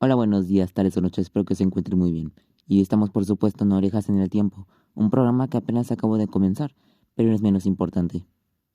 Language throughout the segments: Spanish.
Hola, buenos días, tardes o noches, espero que se encuentren muy bien. Y estamos, por supuesto, en Orejas en el Tiempo, un programa que apenas acabó de comenzar, pero no es menos importante.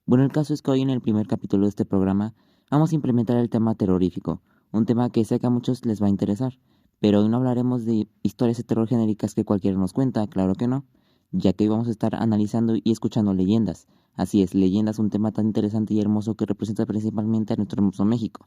Bueno, el caso es que hoy en el primer capítulo de este programa vamos a implementar el tema terrorífico, un tema que sé que a muchos les va a interesar, pero hoy no hablaremos de historias de terror genéricas que cualquiera nos cuenta, claro que no, ya que hoy vamos a estar analizando y escuchando leyendas. Así es, leyendas, un tema tan interesante y hermoso que representa principalmente a nuestro hermoso México.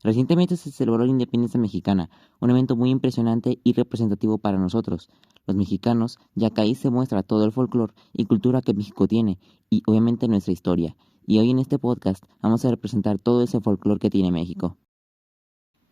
Recientemente se celebró la independencia mexicana, un evento muy impresionante y representativo para nosotros, los mexicanos, ya que ahí se muestra todo el folclore y cultura que México tiene, y obviamente nuestra historia. Y hoy en este podcast vamos a representar todo ese folclore que tiene México.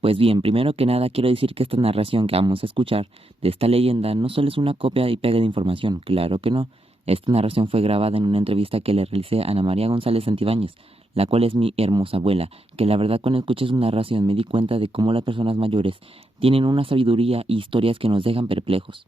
Pues bien, primero que nada quiero decir que esta narración que vamos a escuchar de esta leyenda no solo es una copia y pega de información, claro que no. Esta narración fue grabada en una entrevista que le realicé a Ana María González Santibáñez, la cual es mi hermosa abuela, que la verdad cuando escuché su narración me di cuenta de cómo las personas mayores tienen una sabiduría y historias que nos dejan perplejos.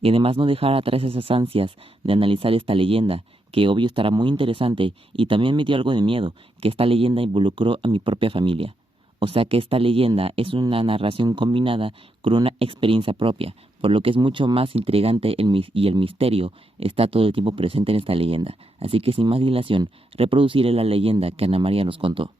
Y además no dejar atrás esas ansias de analizar esta leyenda, que obvio estará muy interesante y también me dio algo de miedo, que esta leyenda involucró a mi propia familia. O sea que esta leyenda es una narración combinada con una experiencia propia, por lo que es mucho más intrigante y el misterio está todo el tiempo presente en esta leyenda. Así que sin más dilación, reproduciré la leyenda que Ana María nos contó.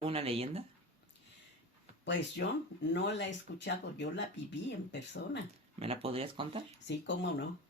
¿Una leyenda? Pues yo no la he escuchado, yo la viví en persona. ¿Me la podrías contar? Sí, cómo no.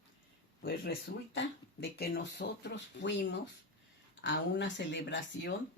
Pues resulta de que nosotros fuimos a una celebración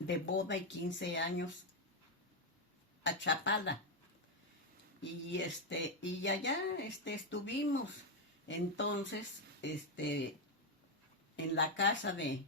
de boda y 15 años a Chapala. Y allá estuvimos. Entonces, en la casa de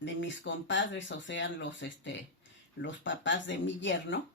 mis compadres, o sea, los papás de mi yerno,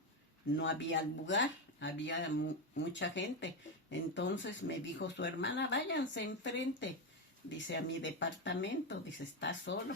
no había lugar, había mucha gente. Entonces me dijo su hermana, váyanse enfrente, dice, a mi departamento, dice, está solo.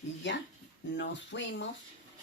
Y ya nos fuimos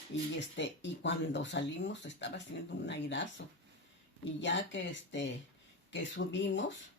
y cuando salimos estaba haciendo un airazo. Y ya que subimos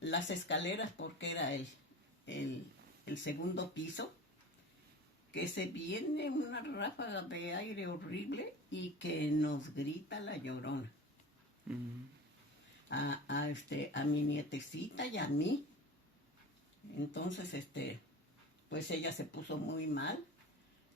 las escaleras porque era el, el segundo piso, que se viene una ráfaga de aire horrible y que nos grita la llorona. A mi nietecita y a mí. Entonces, pues ella se puso muy mal.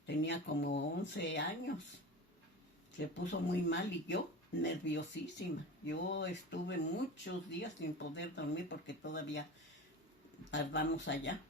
Tenía como 11 años. Se puso muy mal y yo nerviosísima. Yo estuve muchos días sin poder dormir porque todavía tardamos allá.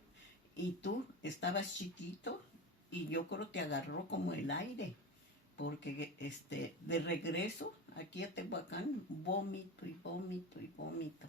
Y tú estabas chiquito y yo creo que agarró como el aire, porque de regreso aquí a Tehuacán, vómito y vómito y vómito.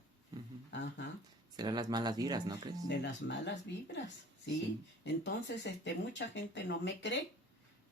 Ajá. Serán las malas vibras, ¿no crees? De las malas vibras, ¿sí? Sí. Entonces, mucha gente no me cree,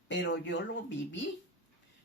pero yo lo viví.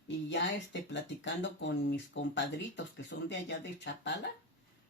Y ya platicando con mis compadritos que son de allá de Chapala,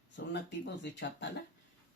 son nativos de Chapala,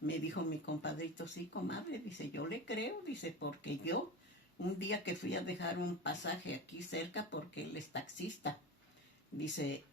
me dijo mi compadrito, sí, comadre, dice, yo le creo, dice, porque yo un día que fui a dejar un pasaje aquí cerca, porque él es taxista, dice,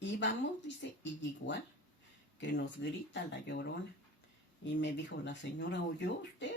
íbamos, dice, y igual, que nos grita la llorona. Y me dijo la señora, ¿oyó usted?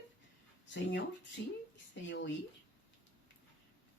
Señor, sí, dice, oí.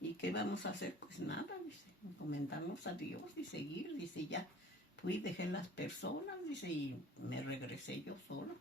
¿Y qué vamos a hacer? Pues nada, dice, encomendarnos a Dios y seguir, dice, ya fui, dejé las personas, dice, y me regresé yo sola.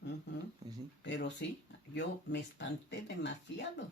Pues sí. Pero sí, yo me espanté demasiado,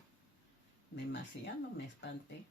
demasiado me espanté.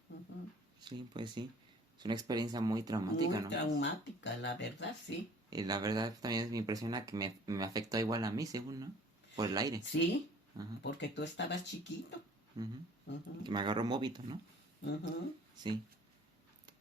Sí, pues sí. Es una experiencia muy traumática, Muy ¿no? traumática, la verdad, sí. Y la verdad también me impresiona que me afectó igual a mí, según, ¿no? Por el aire. Sí, Ajá. porque tú estabas chiquito. Que me agarró móvito, ¿no? Sí.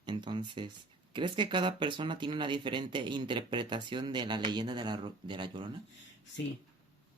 Entonces, ¿crees que cada persona tiene una diferente interpretación de la leyenda de la Llorona? Sí,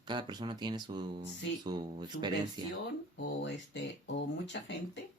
Cada persona tiene sí, su su experiencia. versión o mucha gente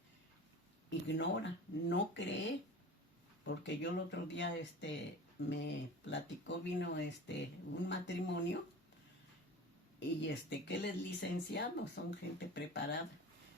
ignora, no cree, porque yo el otro día me platicó, vino un matrimonio y que él es licenciado, son gente preparada.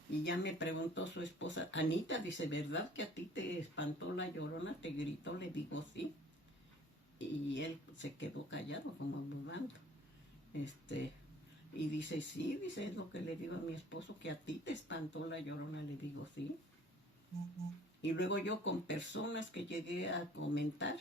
Y ya me preguntó su esposa, Anita, dice, ¿verdad que a ti te espantó la llorona? ¿Te gritó? Le digo, sí. Y él se quedó callado, como dudando. Y dice, sí, dice, es lo que le digo a mi esposo, que a ti te espantó la llorona. Le digo, sí. Y luego yo con personas que llegué a comentar,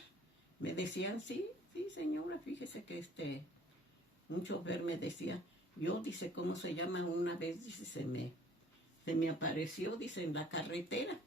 me decían, sí, sí señora, fíjese que un chofer me decía, yo, dice, ¿cómo se llama? Una vez, dice, se me apareció, dice, en la carretera.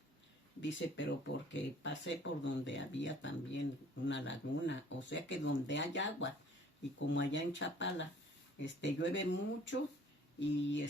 Dice, pero porque pasé por donde había también una laguna, o sea que donde hay agua, y como allá en Chapala, llueve mucho y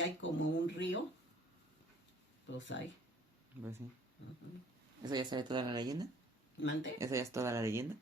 hay como un río, pues hay. Pues sí. ¿Eso ya sale toda la leyenda? ¿Mande? ¿Eso ya es toda la leyenda?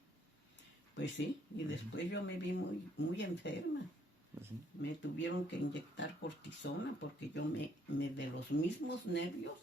Pues sí, y después yo me vi muy, muy enferma. Pues sí. Me tuvieron que inyectar cortisona porque yo de los mismos nervios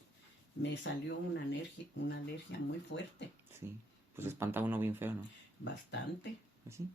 me salió una alergia muy fuerte. Sí, pues espanta a uno bien feo, ¿no? Bastante. Pues sí.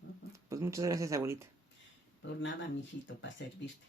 Pues muchas gracias, abuelita. Pues nada, mijito, para servirte.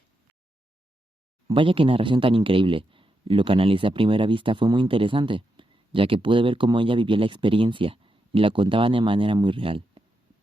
Vaya qué narración tan increíble. Lo que analicé a primera vista fue muy interesante, ya que pude ver cómo ella vivió la experiencia y la contaba de manera muy real,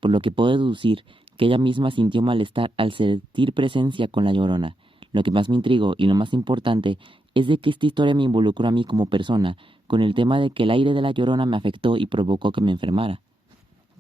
por lo que puedo deducir que ella misma sintió malestar al sentir presencia con la Llorona. Lo que más me intrigó y lo más importante es de que esta historia me involucró a mí como persona, con el tema de que el aire de la Llorona me afectó y provocó que me enfermara.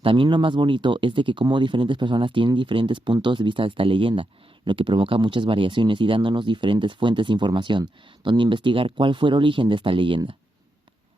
También lo más bonito es de que como diferentes personas tienen diferentes puntos de vista de esta leyenda, lo que provoca muchas variaciones y dándonos diferentes fuentes de información, donde investigar cuál fue el origen de esta leyenda.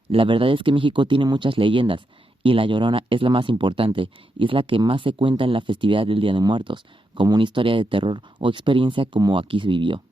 La verdad es que México tiene muchas leyendas, y La Llorona es la más importante, y es la que más se cuenta en la festividad del Día de Muertos, como una historia de terror o experiencia como aquí se vivió.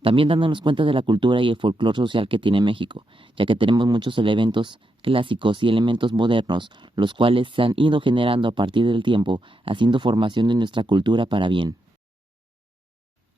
También dándonos cuenta de la cultura y el folclore social que tiene México, ya que tenemos muchos elementos clásicos y elementos modernos, los cuales se han ido generando a partir del tiempo, haciendo formación de nuestra cultura para bien.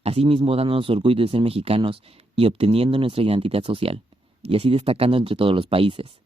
Asimismo, dándonos orgullo de ser mexicanos y obteniendo nuestra identidad social, y así destacando entre todos los países.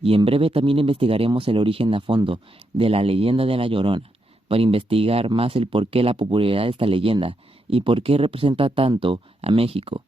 Y en breve también investigaremos el origen a fondo de la leyenda de La Llorona, para investigar más el por qué la popularidad de esta leyenda y por qué representa tanto a México,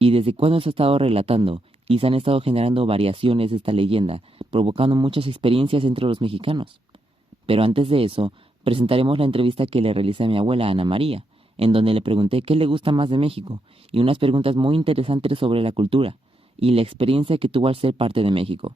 y desde cuándo se ha estado relatando y se han estado generando variaciones de esta leyenda, provocando muchas experiencias entre los mexicanos. Pero antes de eso, presentaremos la entrevista que le realicé a mi abuela Ana María, en donde le pregunté qué le gusta más de México, y unas preguntas muy interesantes sobre la cultura y la experiencia que tuvo al ser parte de México.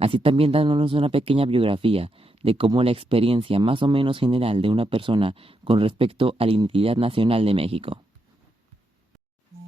Así también dándonos una pequeña biografía de cómo la experiencia más o menos general de una persona con respecto a la identidad nacional de México.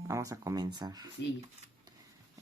Vamos a comenzar. Sí.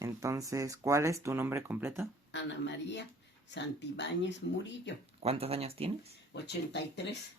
Entonces, ¿cuál es tu nombre completo? Ana María Santibáñez Murillo. ¿Cuántos años tienes? 83.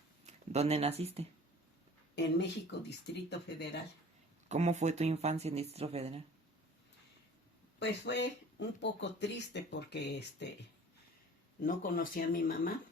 ¿Dónde naciste? En México, Distrito Federal. ¿Cómo fue tu infancia en Distrito Federal? Pues fue un poco triste porque no conocí a mi mamá.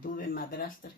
Tuve madrastra.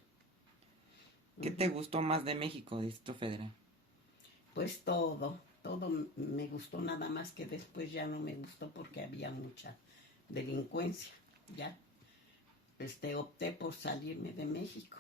¿Qué te gustó más de México, Distrito Federal? Pues todo me gustó, nada más que después ya no me gustó porque había mucha delincuencia, ya. Opté por salirme de México.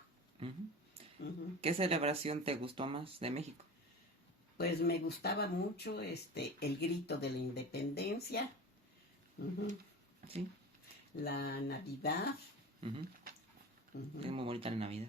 ¿Qué celebración te gustó más de México? Pues me gustaba mucho el grito de la independencia, Sí. la Navidad. Es muy bonita la Navidad.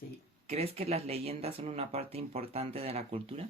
Sí. ¿Crees que las leyendas son una parte importante de la cultura?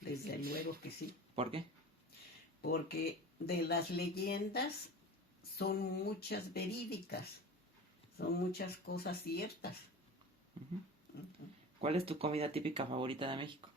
Desde luego que sí. ¿Por qué? Porque de las leyendas son muchas verídicas, son muchas cosas ciertas. ¿Cuál es tu comida típica favorita de México?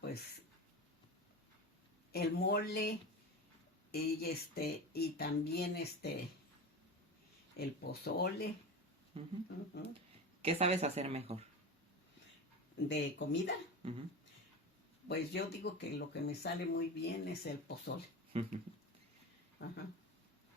Pues el mole y también el pozole. ¿Qué sabes hacer mejor? ¿De comida? Pues yo digo que lo que me sale muy bien es el pozole.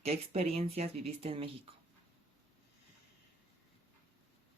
¿Qué experiencias viviste en México?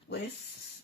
Pues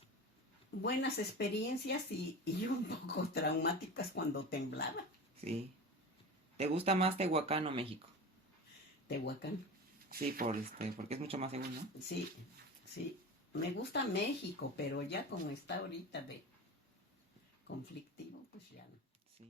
buenas experiencias y un poco traumáticas cuando temblaba. Sí. ¿Te gusta más Tehuacán o México? Tehuacán. Sí, porque es mucho más seguro, ¿no? Sí. Me gusta México, pero ya como está ahorita de conflictivo, pues ya no. Sí.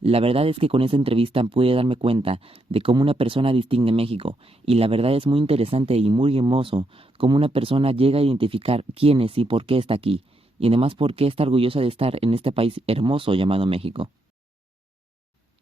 La verdad es que con esta entrevista pude darme cuenta de cómo una persona distingue México, y la verdad es muy interesante y muy hermoso cómo una persona llega a identificar quién es y por qué está aquí, y además por qué está orgullosa de estar en este país hermoso llamado México.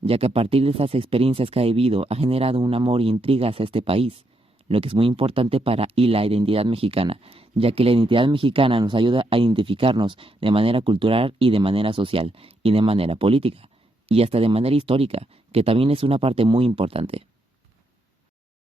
ya que a partir de esas experiencias que ha vivido ha generado un amor y intriga hacia este país, lo que es muy importante para y la identidad mexicana, ya que la identidad mexicana nos ayuda a identificarnos de manera cultural y de manera social y de manera política y hasta de manera histórica, que también es una parte muy importante,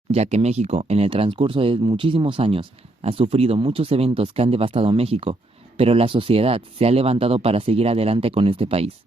ya que México, en el transcurso de muchísimos años, ha sufrido muchos eventos que han devastado a México, pero la sociedad se ha levantado para seguir adelante con este país.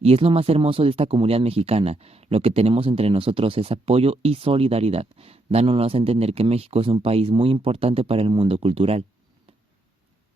Y es lo más hermoso de esta comunidad mexicana, lo que tenemos entre nosotros es apoyo y solidaridad, dándonos a entender que México es un país muy importante para el mundo cultural.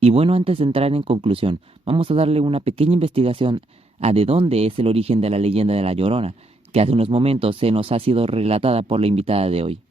Y bueno, antes de entrar en conclusión, vamos a darle una pequeña investigación a de dónde es el origen de la leyenda de La Llorona, que hace unos momentos se nos ha sido relatada por la invitada de hoy.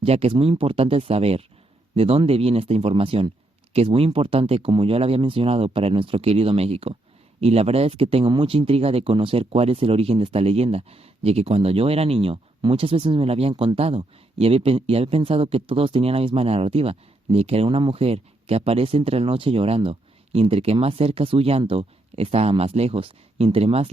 Ya que es muy importante saber de dónde viene esta información, que es muy importante como yo lo había mencionado para nuestro querido México. Y la verdad es que tengo mucha intriga de conocer cuál es el origen de esta leyenda, ya que cuando yo era niño muchas veces me la habían contado y había pensado que todos tenían la misma narrativa, de que era una mujer que aparece entre la noche llorando, y entre que más cerca su llanto estaba más lejos, y entre más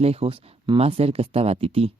lejos más cerca estaba Tití.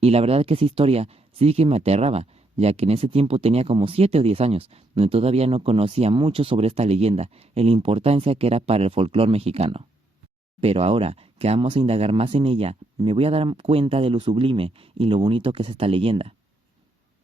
Y la verdad es que esa historia sí que me aterraba, ya que en ese tiempo tenía como 7 o 10 años, donde todavía no conocía mucho sobre esta leyenda y la importancia que era para el folclore mexicano. Pero ahora que vamos a indagar más en ella, me voy a dar cuenta de lo sublime y lo bonito que es esta leyenda.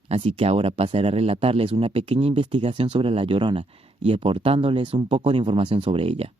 Así que ahora pasaré a relatarles una pequeña investigación sobre La Llorona y aportándoles un poco de información sobre ella.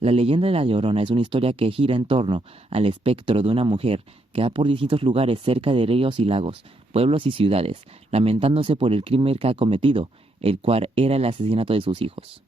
La leyenda de La Llorona es una historia que gira en torno al espectro de una mujer que va por distintos lugares cerca de ríos y lagos, pueblos y ciudades, lamentándose por el crimen que ha cometido, el cual era el asesinato de sus hijos.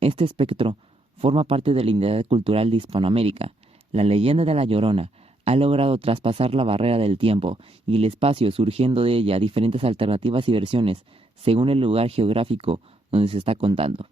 Este espectro forma parte de la identidad cultural de Hispanoamérica. La leyenda de La Llorona ha logrado traspasar la barrera del tiempo y el espacio, surgiendo de ella diferentes alternativas y versiones según el lugar geográfico donde se está contando.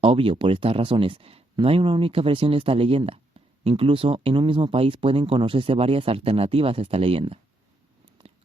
Obvio, por estas razones, no hay una única versión de esta leyenda. Incluso en un mismo país pueden conocerse varias alternativas a esta leyenda.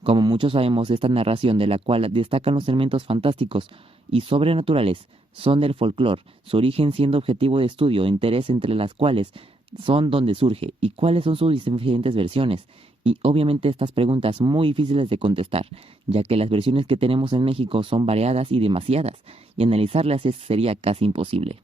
Como muchos sabemos, esta narración, de la cual destacan los elementos fantásticos y sobrenaturales, son del folclore, su origen siendo objetivo de estudio e interés, entre las cuales son donde surge y cuáles son sus diferentes versiones. Y obviamente estas preguntas muy difíciles de contestar, ya que las versiones que tenemos en México son variadas y demasiadas, y analizarlas sería casi imposible.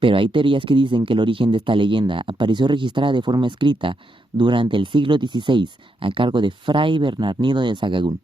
Pero hay teorías que dicen que el origen de esta leyenda apareció registrada de forma escrita durante el siglo XVI a cargo de Fray Bernardino de Sahagún.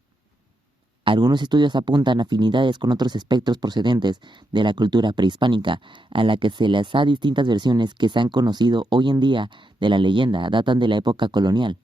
Algunos estudios apuntan afinidades con otros espectros procedentes de la cultura prehispánica, a la que se les da distintas versiones que se han conocido hoy en día de la leyenda, datan de la época colonial.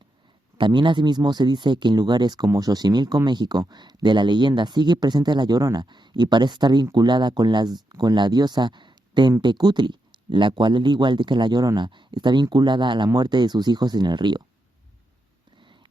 También asimismo se dice que en lugares como Xochimilco, México, de la leyenda sigue presente la Llorona y parece estar vinculada con la diosa Tempecutli, la cual, al igual que la Llorona, está vinculada a la muerte de sus hijos en el río.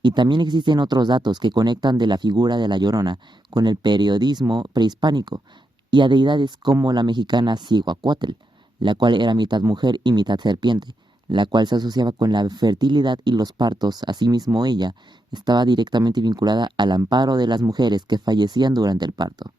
Y también existen otros datos que conectan de la figura de la Llorona con el periodismo prehispánico y a deidades como la mexicana Cihuacuatl, la cual era mitad mujer y mitad serpiente, la cual se asociaba con la fertilidad y los partos. Asimismo, ella estaba directamente vinculada al amparo de las mujeres que fallecían durante el parto.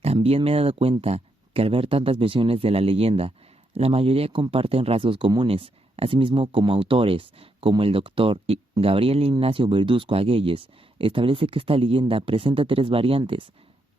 También me he dado cuenta que al ver tantas versiones de la leyenda, la mayoría comparten rasgos comunes, asimismo como autores, como el doctor Gabriel Ignacio Verduzco Aguelles, establece que esta leyenda presenta 3 variantes,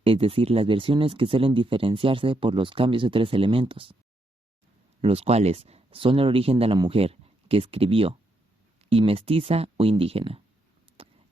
es decir, las versiones que suelen diferenciarse por los cambios de 3 elementos, los cuales son el origen de la mujer que escribió, y mestiza o indígena,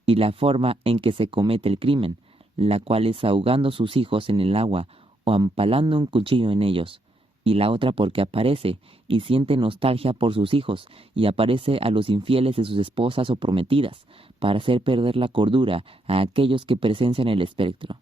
y la forma en que se comete el crimen, la cual es ahogando sus hijos en el agua o empalando un cuchillo en ellos, y la otra porque aparece y siente nostalgia por sus hijos y aparece a los infieles de sus esposas o prometidas para hacer perder la cordura a aquellos que presencian el espectro.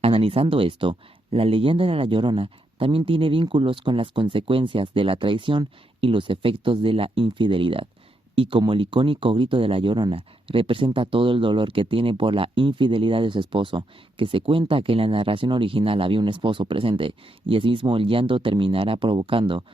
Analizando esto, la leyenda de la Llorona también tiene vínculos con las consecuencias de la traición y los efectos de la infidelidad, y como el icónico grito de la Llorona representa todo el dolor que tiene por la infidelidad de su esposo, que se cuenta que en la narración original había un esposo presente, y asimismo el llanto terminará provocando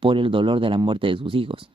por el dolor de la muerte de sus hijos.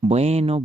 Bueno.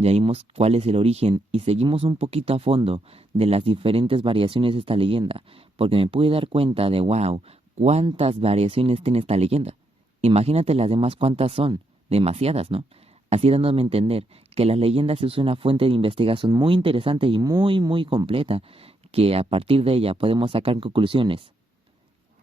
Ya vimos cuál es el origen y seguimos un poquito a fondo de las diferentes variaciones de esta leyenda, porque me pude dar cuenta de cuántas variaciones tiene esta leyenda. Imagínate las demás cuántas son. Demasiadas, ¿no? Así dándome a entender que las leyendas es una fuente de investigación muy interesante y muy completa, que a partir de ella podemos sacar conclusiones.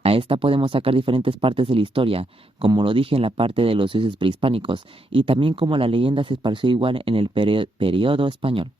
A esta podemos sacar diferentes partes de la historia, como lo dije en la parte de los dioses prehispánicos, y también como la leyenda se esparció igual en el periodo español.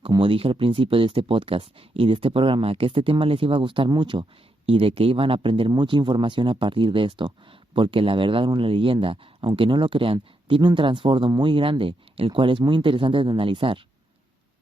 Como dije al principio de este podcast y de este programa, que este tema les iba a gustar mucho y de que iban a aprender mucha información a partir de esto, porque la verdad una leyenda, aunque no lo crean, tiene un trasfondo muy grande, el cual es muy interesante de analizar.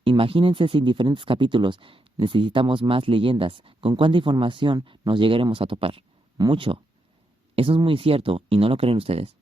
Imagínense si en diferentes capítulos necesitamos más leyendas, ¿con cuánta información nos llegaremos a topar? Mucho. Eso es muy cierto y no lo creen ustedes.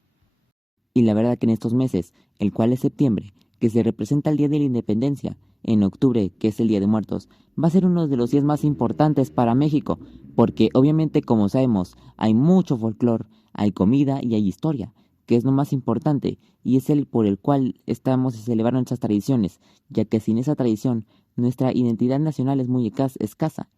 Y la verdad que en estos meses, el cual es septiembre, que se representa el Día de la Independencia, en octubre, que es el Día de Muertos, va a ser uno de los días más importantes para México, porque obviamente, como sabemos, hay mucho folclore, hay comida y hay historia, que es lo más importante, y es el por el cual estamos celebrando nuestras tradiciones, ya que sin esa tradición, nuestra identidad nacional es muy escasa.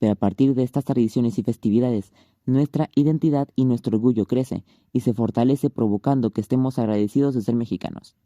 Pero a partir de estas tradiciones y festividades, nuestra identidad y nuestro orgullo crece y se fortalece provocando que estemos agradecidos de ser mexicanos.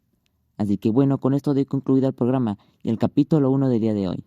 Así que bueno, con esto doy concluido el programa y el capítulo 1 del día de hoy.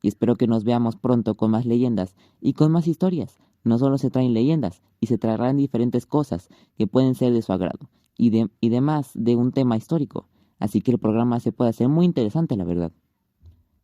Y espero que nos veamos pronto con más leyendas y con más historias. No solo se traen leyendas, y se traerán diferentes cosas que pueden ser de su agrado, y demás de un tema histórico. Así que el programa se puede hacer muy interesante, la verdad.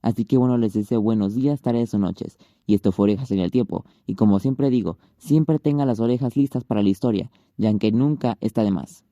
Así que bueno, les deseo buenos días, tardes o noches. Y esto fue Orejas en el Tiempo. Y como siempre digo, siempre tenga las orejas listas para la historia, ya que nunca está de más.